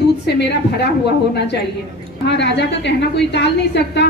दूध से मेरा भरा हुआ होना चाहिए। हाँ, राजा का कहना कोई टाल नहीं सकता,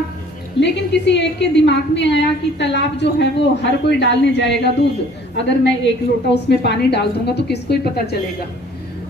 लेकिन किसी एक के दिमाग में आया कि तालाब जो है वो हर कोई डालने जाएगा दूध, अगर मैं 1 लोटा उसमें पानी डाल दूंगा तो किसको ही पता चलेगा।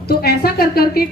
तो ऐसा कर करके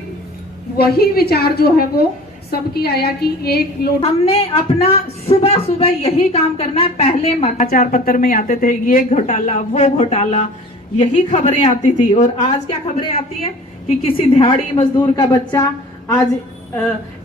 वही विचार जो है वो सबकी आया कि 1 लोटा। हमने अपना सुबह सुबह यही काम करना है। पहले समाचार पत्र में आते थे ये घोटाला वो घोटाला, यही खबरें आती थी। और आज क्या खबरें आती है कि किसी दिहाड़ी मजदूर का बच्चा आज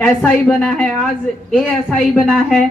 एसआई बना है, आज एएसआई बना है,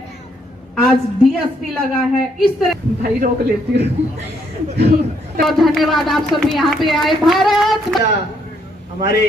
आज डीएसपी लगा है। इस तरह भाई रोक लेती हूँ। तो धन्यवाद, आप सब यहाँ पे आए। भारत हमारे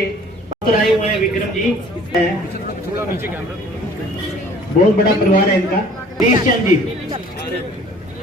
आए हुए हैं विक्रम जी, बहुत बड़ा परिवार है इनका। देशचंद जी,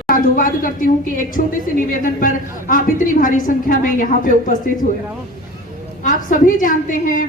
साधुवाद करती हूँ कि एक छोटे से निवेदन पर आप इतनी भारी संख्या में यहाँ पे उपस्थित हुए। आप सभी जानते हैं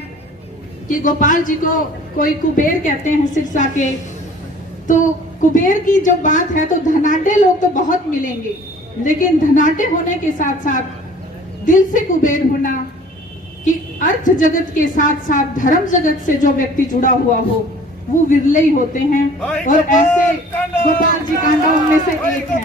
कि गोपाल जी को कोई कुबेर कहते हैं सिरसा के। तो कुबेर की जो बात है तो धनाढ्य लोग तो बहुत मिलेंगे, लेकिन धनाढ्य होने के साथ साथ दिल से कुबेर होना, कि अर्थ जगत के साथ साथ धर्म जगत से जो व्यक्ति जुड़ा हुआ हो वो विरले ही होते हैं। और ऐसे गोपाल जी कांडा उनमें से एक है।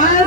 आज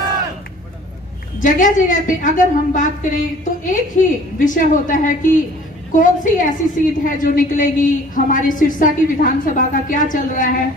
जगह जगह पे अगर हम बात करें तो एक ही विषय होता है कि कौन सी ऐसी सीट है जो निकलेगी, हमारी सिरसा की विधानसभा का क्या चल रहा है।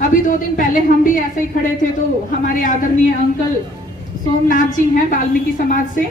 अभी 2 दिन पहले हम भी ऐसे ही खड़े थे, तो हमारे आदरणीय अंकल सोमनाथ जी हैं वाल्मीकि समाज से,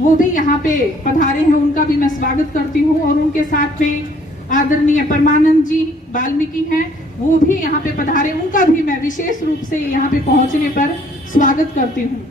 वो भी यहाँ पे पधारे हैं, उनका भी मैं स्वागत करती हूँ। और उनके साथ में आदरणीय परमानंद जी वाल्मीकि हैं, वो भी यहाँ पे पधारे, उनका भी मैं विशेष रूप से यहाँ पे पहुंचने पर स्वागत करती हूँ।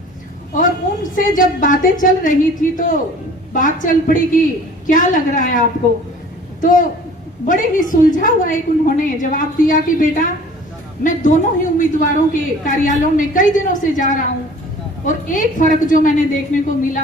और उनसे जब बातें चल रही थी तो बात चल पड़ी कि क्या लग रहा है आपको, तो बड़े ही सुलझा हुआ एक उन्होंने जवाब दिया कि बेटा मैं दोनों ही उम्मीदवारों के कार्यालयों में कई दिनों से जा रहा हूँ, और एक फर्क जो मैंने देखने को मिला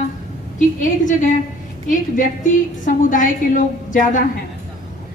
कि एक जगह एक व्यक्ति समुदाय के लोग ज्यादा हैं,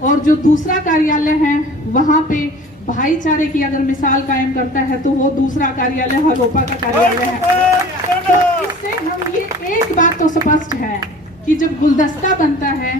और जो दूसरा कार्यालय है वहां पे भाईचारे की अगर मिसाल कायम करता है तो वो दूसरा कार्यालय हरोपा का कार्यालय है। तो इससे हम ये एक बात तो स्पष्ट है कि जब गुलदस्ता बनता है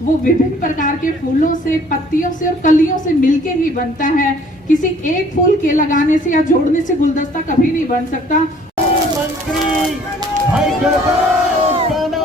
वो विभिन्न प्रकार के फूलों से, पत्तियों से और कलियों से मिलके ही बनता है। किसी एक फूल के लगाने से या जोड़ने से गुलदस्ता कभी नहीं बन सकता। मंत्री भाई गोपाल कांडा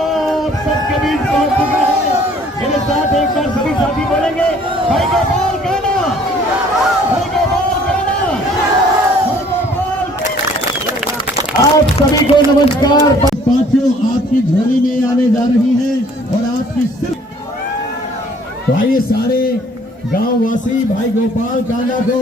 सबके बीच पहुंच चुका है। मेरे साथ एक बार सभी साथी बोलेंगे, भाई गोपाल कांडा, भाई गोपाल कांडा, भाई गोपाल। आप सभी को नमस्कार। पांचों आपकी झोली में आने जा रही हैं और आपकी सिर्फ तो आइए सारे गांव वासी भाई गोपाल कांडा को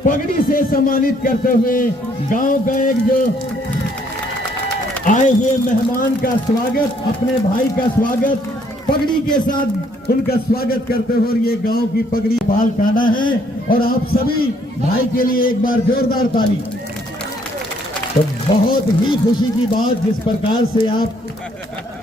पगड़ी से सम्मानित करते हुए गांव का एक जो आए हुए मेहमान का स्वागत, अपने भाई का स्वागत पगड़ी के साथ उनका स्वागत करते हुए, ये गांव की पगड़ी गोपाल कांडा है। और आप सभी भाई के लिए एक बार जोरदार ताली। तो बहुत ही खुशी की बात, जिस प्रकार से आप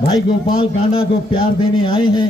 भाई गोपाल कांडा को प्यार देने आए हैं,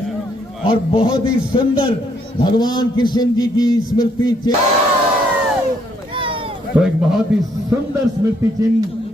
और बहुत ही सुंदर भगवान कृष्ण जी की स्मृति चिन्ह, तो एक बहुत ही सुंदर स्मृति चिन्ह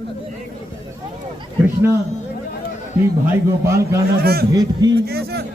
कृष्णा की भाई गोपाल कांडा को भेंट की।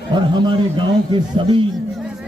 और हमारे गांव के सभी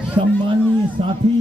सम्मानीय साथी,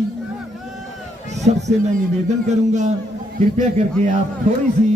सबसे मैं निवेदन करूंगा कृपया करके आप थोड़ी सी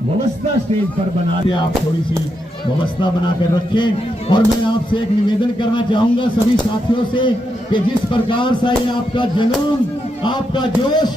व्यवस्था स्टेज पर बना दे, आप थोड़ी सी व्यवस्था बनाकर रखें। और मैं आपसे एक निवेदन करना चाहूंगा सभी साथियों से कि जिस प्रकार से ये आपका जुनून, आपका जोश,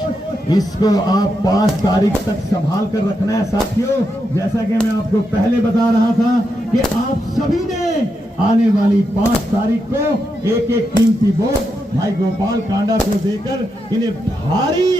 इसको आप 5 तारीख तक संभाल कर रखना है साथियों। जैसा कि मैं आपको पहले बता रहा था कि आप सभी ने आने वाली 5 तारीख को एक एक कीमती वोट भाई गोपाल कांडा को देकर इन्हें भारी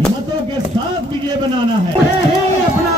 मतों के साथ विजय बनाना है। अपना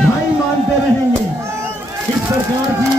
भाई मानते रहेंगे। इस प्रकार की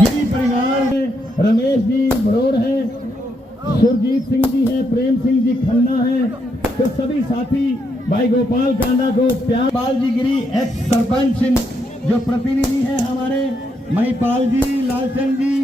गिरी परिवार में रमेश जी बड़ोर हैं, सुरजीत सिंह जी हैं, प्रेम सिंह जी खन्ना हैं, तो सभी साथी भाई गोपाल कांडा को प्यार। पाल जी गिरी एक्स सरपंच जो प्रतिनिधि हैं हमारे, महिपाल जी, लालचंद जी,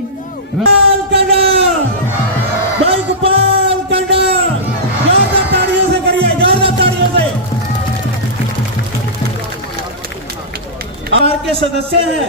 भाई गोपाल कांडा जोरदार तालियों से करिए, जोरदार तालियों से। आर के सदस्य हैं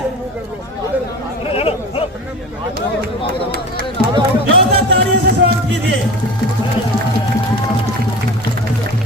कीजिए।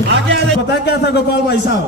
आगे आगे पता क्या था गोपाल भाई साहब,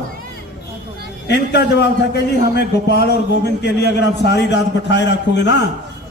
इनका जवाब था कि जी हमें गोपाल और गोविंद के लिए अगर आप सारी रात बैठाए रखोगे ना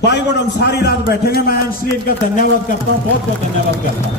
भाई गुड, हम सारी रात बैठेंगे। मैं इसलिए इनका धन्यवाद करता हूँ, बहुत बहुत धन्यवाद करता हूँ,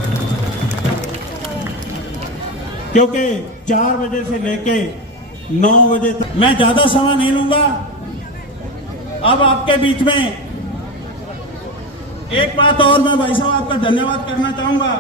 क्योंकि 4 बजे से लेके 9 बजे तक मैं ज्यादा समय नहीं लूंगा। अब आपके बीच में एक बात और मैं भाई साहब आपका धन्यवाद करना चाहूंगा।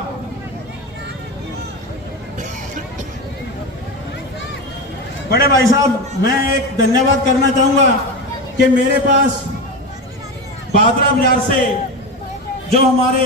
बड़े भाई साहब, मैं एक धन्यवाद करना चाहूंगा कि मेरे पास बादरा बाजार से जो हमारे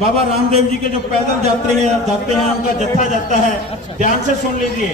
बाबा रामदेव जी के जो पैदल जाते हैं उनका जत्था जाता है, ध्यान से सुन लीजिए।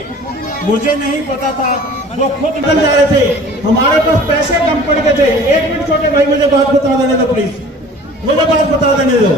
मुझे नहीं पता था, वो खुद निकल जा रहे थे, हमारे पास पैसे कम पड़ गए थे। 1 मिनट छोटे भाई, मुझे बात बता देने दो प्लीज, मुझे बात बता देने दो।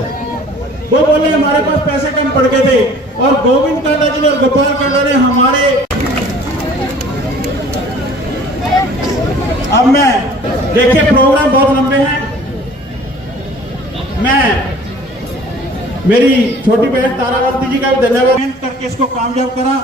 वो बोले हमारे पास पैसे कम पड़ गए थे और गोविंद कांडा जी और गोपाल कांडा ने हमारे, अब मैं देखिए प्रोग्राम बहुत लंबे हैं, मैं मेरी छोटी बहन तारावती जी का भी धन्यवाद करके इसको कामयाब करा।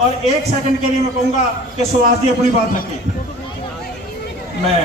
और 1 सेकंड के लिए मैं कहूंगा कि सुभाष जी अपनी बात रखें। मैं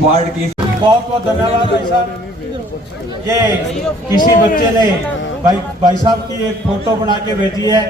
वार्ड की बहुत बहुत धन्यवाद भाई साहब। ये किसी बच्चे ने भाई साहब की एक फोटो बना के भेजी है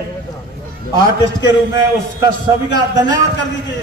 आर्टिस्ट के रूप में, उसका सभी का धन्यवाद कर दीजिए।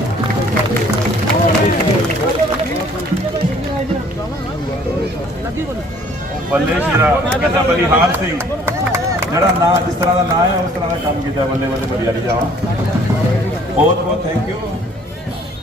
ਬੱਲੇ ਸ਼ੇਰਾ ਕਹਿੰਦਾ ਬਲੀਹਾਰ ਸਿੰਘ ਜਿਹੜਾ ਨਾਂ ਜਿਸ ਤਰ੍ਹਾਂ ਦਾ ਨਾਂ ਹੈ ਉਸ ਤਰ੍ਹਾਂ ਦਾ ਕੰਮ ਕੀਤਾ। ਬੱਲੇ ਬੱਲੇ ਬਲੀ वाली जावा, बहुत बहुत थैंक यू।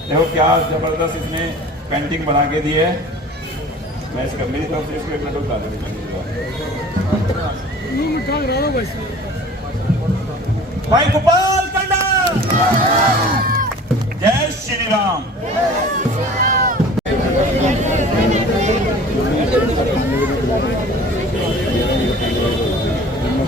देखो क्या जबरदस्त इसने पेंटिंग बना के दी है। मैं इसका मेरी तरफ से इसको एक लड्डू खा देनी भाई गोपाल कांडा, जय श्री राम।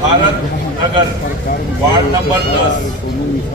भारत नगर वार्ड नंबर 10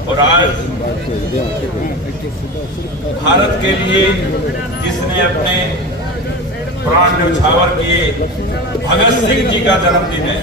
और आज भारत के लिए जिसने अपने प्राण न्यौछावर किए, भगत सिंह जी का जन्मदिन है।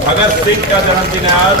भगत सिंह का जन्मदिन है आज।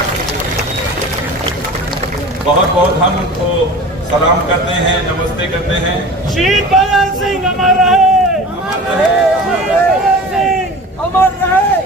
बहुत बहुत हम उनको सलाम करते हैं, नमस्ते करते हैं। शहीद भगत सिंह अमर रहे, अमर रहे, शहीद भगत सिंह अमर रहे।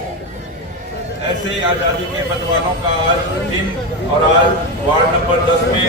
ऐसे आजादी के बदवानों का आज दिन और आज वार्ड नंबर 10 में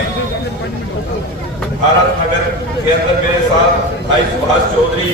भारत नगर के अंदर मेरे साथ भाई सुभाष चौधरी,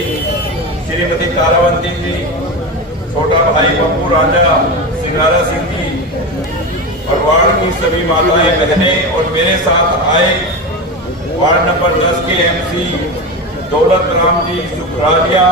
श्रीमती तारावती जी, छोटा भाई पप्पू राजा, सिंगारा सिंह जी और वार्ड की सभी माताएं बहनें और मेरे साथ आए वार्ड नंबर 10 के एमसी दौलत राम जी सुखरालिया,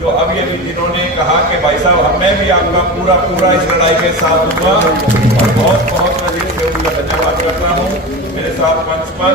जो अभी जिन्होंने कहा कि भाई साहब मैं भी आपका पूरा इस लड़ाई के साथ दूंगा और बहुत बहुत मैं दिल से उनका धन्यवाद करता हूँ। मेरे साथ मंच पर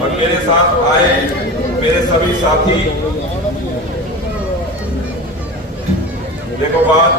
और मेरे साथ आए मेरे सभी साथी। देखो बात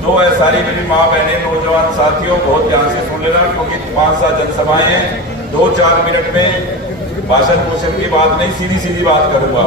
दो है, सारी मेरी माँ बहनें नौजवान साथियों बहुत ध्यान से सुन लेना, क्योंकि 5-7 जनसभाएं हैं। 2-4 मिनट में भाषण पोषण की बात नहीं, सीधी सीधी बात करूंगा।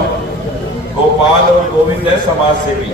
गोपाल और गोविंद है समाज सेवी,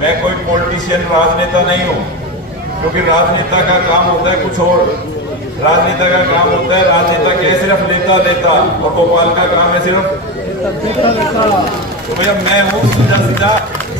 मैं कोई पॉलिटिशियन राजनेता नहीं हूं, क्योंकि राजनेता का काम होता है कुछ और। राजनेता का काम होता है, राजनेता क्या सिर्फ लेता और गोपाल का काम है सिर्फ तो भैया मैं हूं सीधा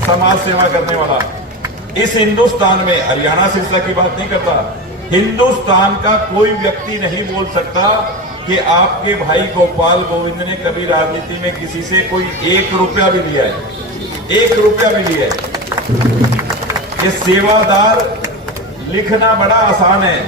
समाज सेवा करने वाला। इस हिंदुस्तान में, हरियाणा सिरसा की बात नहीं करता, हिंदुस्तान का कोई व्यक्ति नहीं बोल सकता कि आपके भाई गोपाल गोविंद ने कभी राजनीति में किसी से कोई 1 रुपया भी लिया है, 1 रुपया भी लिया है। ये सेवादार लिखना बड़ा आसान है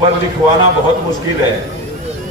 पर लिखवाना बहुत मुश्किल है।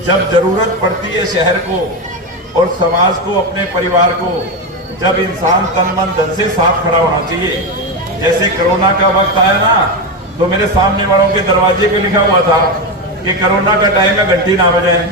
जब जरूरत पड़ती है शहर को और समाज को, अपने परिवार को, जब इंसान तन मन धन से साथ खड़ा होना चाहिए। जैसे कोरोना का वक्त आया ना, तो मेरे सामने वालों के दरवाजे पे लिखा हुआ था कि कोरोना का टाइम है, घंटी ना बजाएं।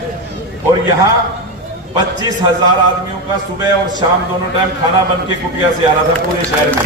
और यहाँ 25,000 आदमियों का सुबह और शाम दोनों टाइम खाना बन के कुटिया से आ रहा था पूरे शहर में।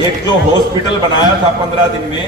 एक जो हॉस्पिटल बनाया था 15 दिन में,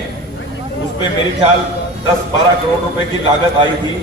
उसपे मेरे ख्याल 10-12 करोड़ रुपए की लागत आई थी।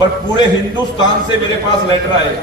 पर पूरे हिंदुस्तान से मेरे पास लेटर आए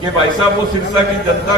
कि भाई साहब वो सिरसा की जनता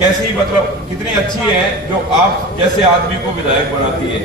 कैसी मतलब कितनी अच्छी है जो आप जैसे आदमी को विधायक बनाती है,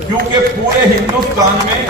क्योंकि पूरे हिंदुस्तान में,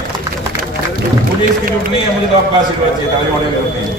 मुझे इसकी जरूरत नहीं है, मुझे तो आपका आशीर्वाद चाहिए, ताली होने की जरूरत नहीं है।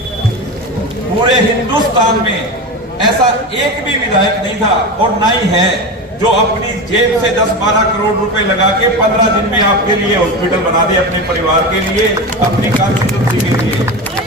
पूरे हिंदुस्तान में ऐसा एक भी विधायक नहीं था और ना ही है जो अपनी जेब से 10-12 करोड़ रुपए लगा के 15 दिन में आपके लिए हॉस्पिटल बना दे, अपने परिवार के लिए, अपनी कॉन्स्टिट्यूंसी के लिए।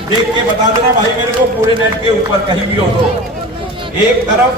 देख के बता देना भाई मेरे को, पूरे नेट के ऊपर कहीं भी हो तो। एक तरफ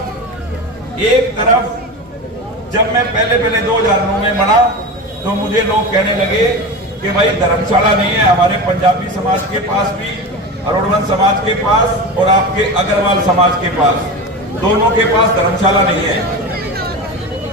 जब मैं पहले 2009 में बना तो मुझे लोग कहने लगे कि भाई धर्मशाला नहीं है हमारे पंजाबी समाज के पास भी, अरोड़वंश समाज के पास और आपके अग्रवाल समाज के पास, दोनों के पास धर्मशाला नहीं है।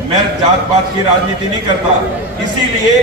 मैं जात पात की राजनीति नहीं करता, इसीलिए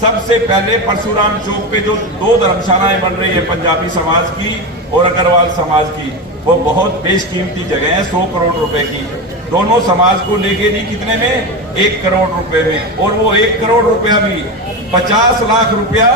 सबसे पहले परशुराम चौक पे जो 2 धर्मशालाएं बन रही है, पंजाबी समाज की और अग्रवाल समाज की, वो बहुत बेशकीमती जगह है, 100 करोड़ रुपए की। दोनों समाज को लेके दी कितने में? 1 करोड़ रुपए में। और वो 1 करोड़ रुपया भी 50 लाख रुपया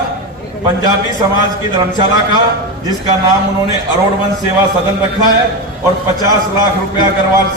पंजाबी समाज की धर्मशाला का, जिसका नाम उन्होंने अरोड़वंश सेवा सदन रखा है, और 50 लाख रुपया अग्रवाल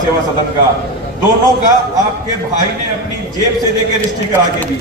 सेवा सदन का, दोनों का आपके भाई ने अपनी जेब से देके रजिस्ट्री करा के दी। एक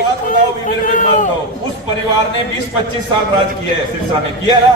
बात बताओ भी, मेरे को एक बात बताओ, उस परिवार ने 20-25 साल राज किया है सिरसा में, किया ना?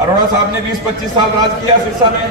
अरोड़ा साहब ने 20-25 साल राज किया सिरसा में,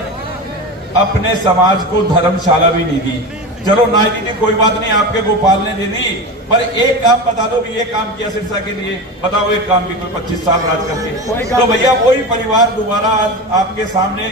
अपने समाज को धर्मशाला भी नहीं दी। चलो ना दी थी कोई बात नहीं, आपके गोपाल ने दे दी, पर एक काम बता दो भी ये काम किया सिरसा के लिए, बताओ एक काम भी कोई 25 साल राज करके। तो भैया वही परिवार दोबारा आज आपके सामने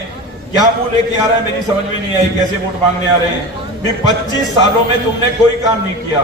क्या मुंह लेके आ रहा है, मेरी समझ में नहीं आई, कैसे वोट मांगने आ रहे हैं भी। 25 सालों में तुमने कोई काम नहीं किया,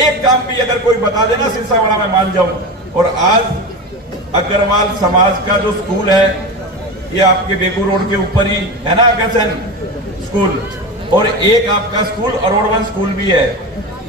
एक काम भी अगर कोई बता देना सिरसा वाला, मैं मान जाऊं। और आज अग्रवाल समाज का जो स्कूल है, ये आपके बेगू रोड के ऊपर ही है ना, अग्रसेन स्कूल, और एक आपका स्कूल अरोड़वंश स्कूल भी है।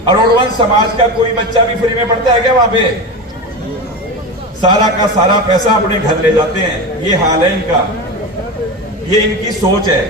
अरोड़वंश समाज का कोई बच्चा भी फ्री में पढ़ता है क्या वहां पे? सारा का सारा पैसा अपने घर ले जाते हैं। ये हाल है इनका, ये इनकी सोच है।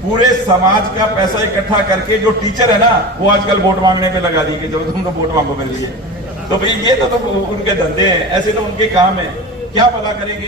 पूरे समाज का पैसा इकट्ठा करके जो टीचर है ना, वो आजकल वोट मांगने पे लगा दी कि चलो तुम तो वोट मांगो मेरे लिए। तो भाई ये तो उनके धंधे हैं, ऐसे तो उनके काम है। क्या भला करेंगे,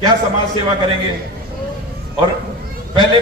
क्या समाज सेवा करेंगे? और पहले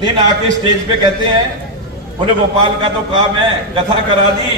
दिन आके स्टेज पे कहते हैं, बोले गोपाल का तो काम है, कथा करा दी,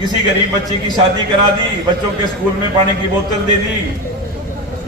किसी गरीब बच्चे की शादी करा दी, बच्चों के स्कूल में पानी की बोतल दे दी,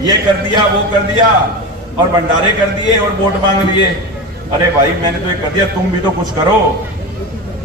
ये कर दिया वो कर दिया, और भंडारे कर दिए और वोट मांग लिए। अरे भाई मैंने तो ये कर दिया, तुम भी तो कुछ करो,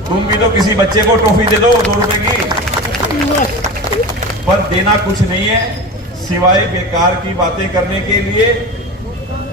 तुम भी तो किसी बच्चे को टॉफी दे दो 2 रुपए की। पर देना कुछ नहीं है सिवाय बेकार की बातें करने के लिए।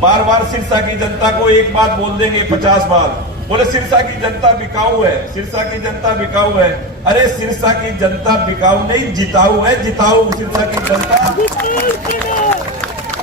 बार बार सिरसा की जनता को एक बात बोल देंगे 50 बार, बोले सिरसा की जनता बिकाऊ है, सिरसा की जनता बिकाऊ है। अरे सिरसा की जनता बिकाऊ नहीं, जिताऊ है, जिताऊ। सिरसा की जनता,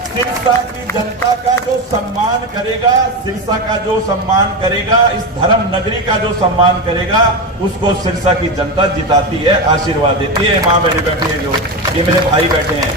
सिरसा की जनता का जो सम्मान करेगा, सिरसा का जो सम्मान करेगा, इस धर्म नगरी का जो सम्मान करेगा, उसको सिरसा की जनता जिताती है, आशीर्वाद देती है। मां बहने बैठी है, जो ये मेरे भाई बैठे हैं,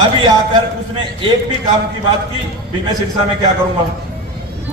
अभी आकर उसने एक भी काम की बात की भी मैं सिरसा में क्या करूंगा,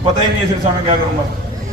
पता ही नहीं है सिरसा में क्या करूंगा।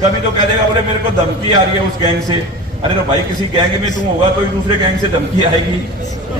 कभी तो कह देगा बोले मेरे को धमकी आ रही है उस गैंग से। अरे तो भाई किसी गैंग में तुम होगा तो ही दूसरे गैंग से धमकी आएगी,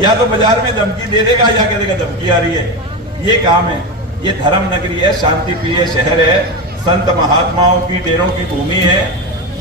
या तो बाजार में धमकी दे देगा या कह देगा धमकी आ रही है। ये काम है, ये धर्म नगरी है, शांति प्रिय शहर है, संत महात्माओं की डेरों की भूमि है,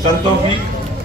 संतों की,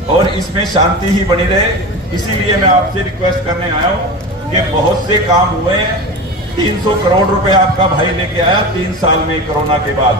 और इसमें शांति ही बनी रहे। इसीलिए मैं आपसे रिक्वेस्ट करने आया हूँ कि बहुत से काम हुए हैं। 300 करोड़ रुपए आपका भाई लेके आया 3 साल में कोरोना के बाद,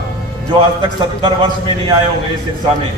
जो आज तक 70 वर्ष में नहीं आए होंगे इस सिरसा में।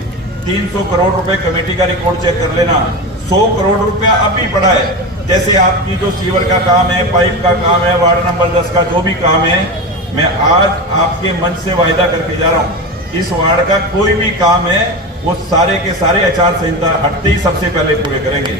300 करोड़ रुपए कमेटी का रिकॉर्ड चेक कर लेना। 100 करोड़ रुपया अभी पड़ा है। जैसे आपकी जो सीवर का काम है, पाइप का काम है, वार्ड नंबर 10 का जो भी काम है, मैं आज आपके मंच से वायदा करके जा रहा हूं, इस वार्ड का कोई भी काम है वो सारे के सारे आचार संहिता हटते ही सबसे पहले पूरे करेंगे।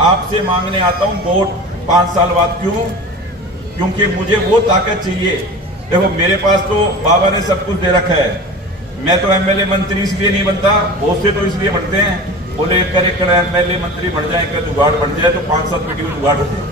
आपसे मांगने आता हूं वोट 5 साल बाद। क्यों? क्योंकि मुझे वो ताकत चाहिए। देखो मेरे पास तो बाबा ने सब कुछ दे रखा है। मैं तो एमएलए मंत्री इसलिए नहीं बनता, बहुत से तो इसलिए बनते हैं, बोले एक एमएलए मंत्री बन जाए, एक जुगाड़ बन जाए तो 5-7 वीडियो जुगाड़ होते हैं।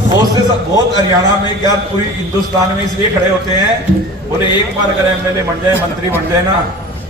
बहुत से बहुत हरियाणा में क्या पूरी हिंदुस्तान में इसलिए खड़े होते हैं, बोले एक बार अगर एमएलए बन जाए, मंत्री बन जाए ना,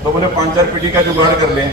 तो बोले 5-4 पीढ़ी का जुगाड़ कर लें।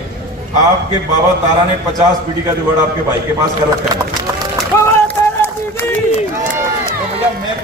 आपके बाबा तारा ने 50 पीढ़ी का जुगाड़ आपके भाई के पास कर रखा है।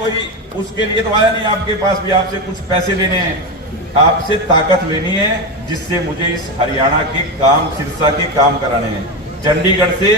कोई उसके लिए तो आया नहीं आपके पास भी आपसे कुछ पैसे लेने हैं, आपसे ताकत लेनी है जिससे मुझे इस हरियाणा के काम, सिरसा के काम कराने हैं। चंडीगढ़ से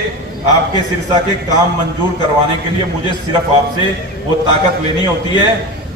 आपके सिरसा के काम मंजूर करवाने के लिए मुझे सिर्फ आपसे वो ताकत लेनी होती है।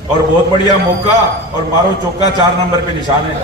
और बहुत बढ़िया मौका, और मारो चौका 4 नंबर पे निशान है,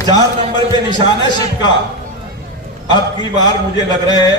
4 नंबर पे निशान है शिव का। अब की बार मुझे लग रहा है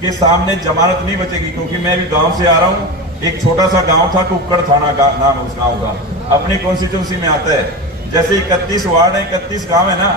कि सामने जमानत नहीं बचेगी, क्योंकि मैं भी गांव से आ रहा हूं। एक छोटा सा गांव था, कुक्कड़ थाना का नाम है उस गांव का, अपनी कॉन्स्टिट्यूंसी में आता है। जैसे 31 वार्ड है, 31 गांव है ना,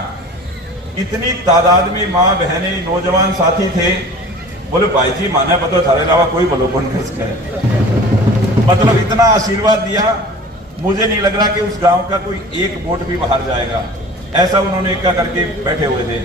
इतनी तादाद में माँ बहनें नौजवान साथी थे। बोले भाई जी माना पता थारे अलावा कोई बोलो कौन कर सकता है। मतलब इतना आशीर्वाद दिया, मुझे नहीं लग रहा कि उस गांव का कोई एक वोट भी बाहर जाएगा। ऐसा उन्होंने एक करके बैठे हुए थे।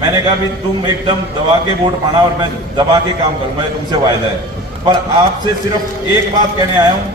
मैंने कहा भी तुम एकदम दबा के वोट पाना और मैं दबा के काम करूंगा, ये तुमसे वायदा है। पर आपसे सिर्फ एक बात कहने आया हूं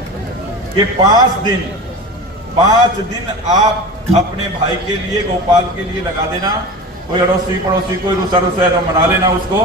कि 5 दिन आप अपने भाई के लिए, गोपाल के लिए लगा देना। कोई अड़ोसी पड़ोसी कोई रुसा है तो मना लेना उसको।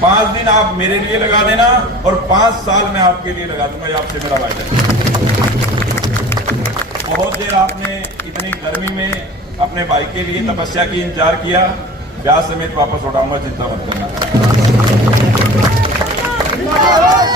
5 दिन आप मेरे लिए लगा देना और 5 साल में आपके लिए लगा दूंगा, ये आपसे मेरा वायदा है। बहुत देर आपने इतनी गर्मी में अपने भाई के लिए तपस्या की, इंतजार किया। ब्याह समेत वापस उठाऊंगा, चिंता मत करना।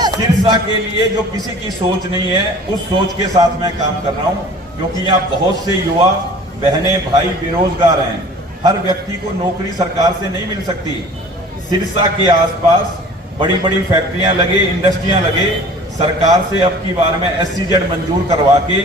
सिरसा के लिए जो किसी की सोच नहीं है, उस सोच के साथ मैं काम कर रहा हूं, क्योंकि यहाँ बहुत से युवा बहनें भाई बेरोजगार हैं। हर व्यक्ति को नौकरी सरकार से नहीं मिल सकती। सिरसा के आसपास बड़ी बड़ी फैक्ट्रियां लगे, इंडस्ट्रियां लगे। सरकार से अब की बार में SEZ मंजूर करवा के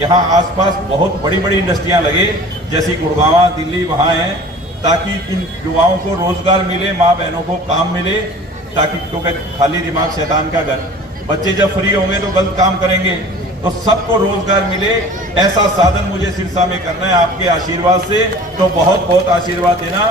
यहाँ आसपास बहुत बड़ी बड़ी इंडस्ट्रियां लगे, जैसी गुड़गांव, दिल्ली वहां हैं, ताकि इन युवाओं को रोजगार मिले, माँ बहनों को काम मिले। ताकि, क्योंकि खाली दिमाग शैतान का घर, बच्चे जब फ्री होंगे तो गलत काम करेंगे, तो सबको रोजगार मिले, ऐसा साधन मुझे सिरसा में करना है आपके आशीर्वाद से। तो बहुत बहुत आशीर्वाद देना।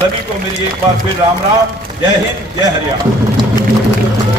सभी को मेरी एक बार फिर राम राम। जय हिंद, जय हरियाणा,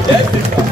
जय सिरसा।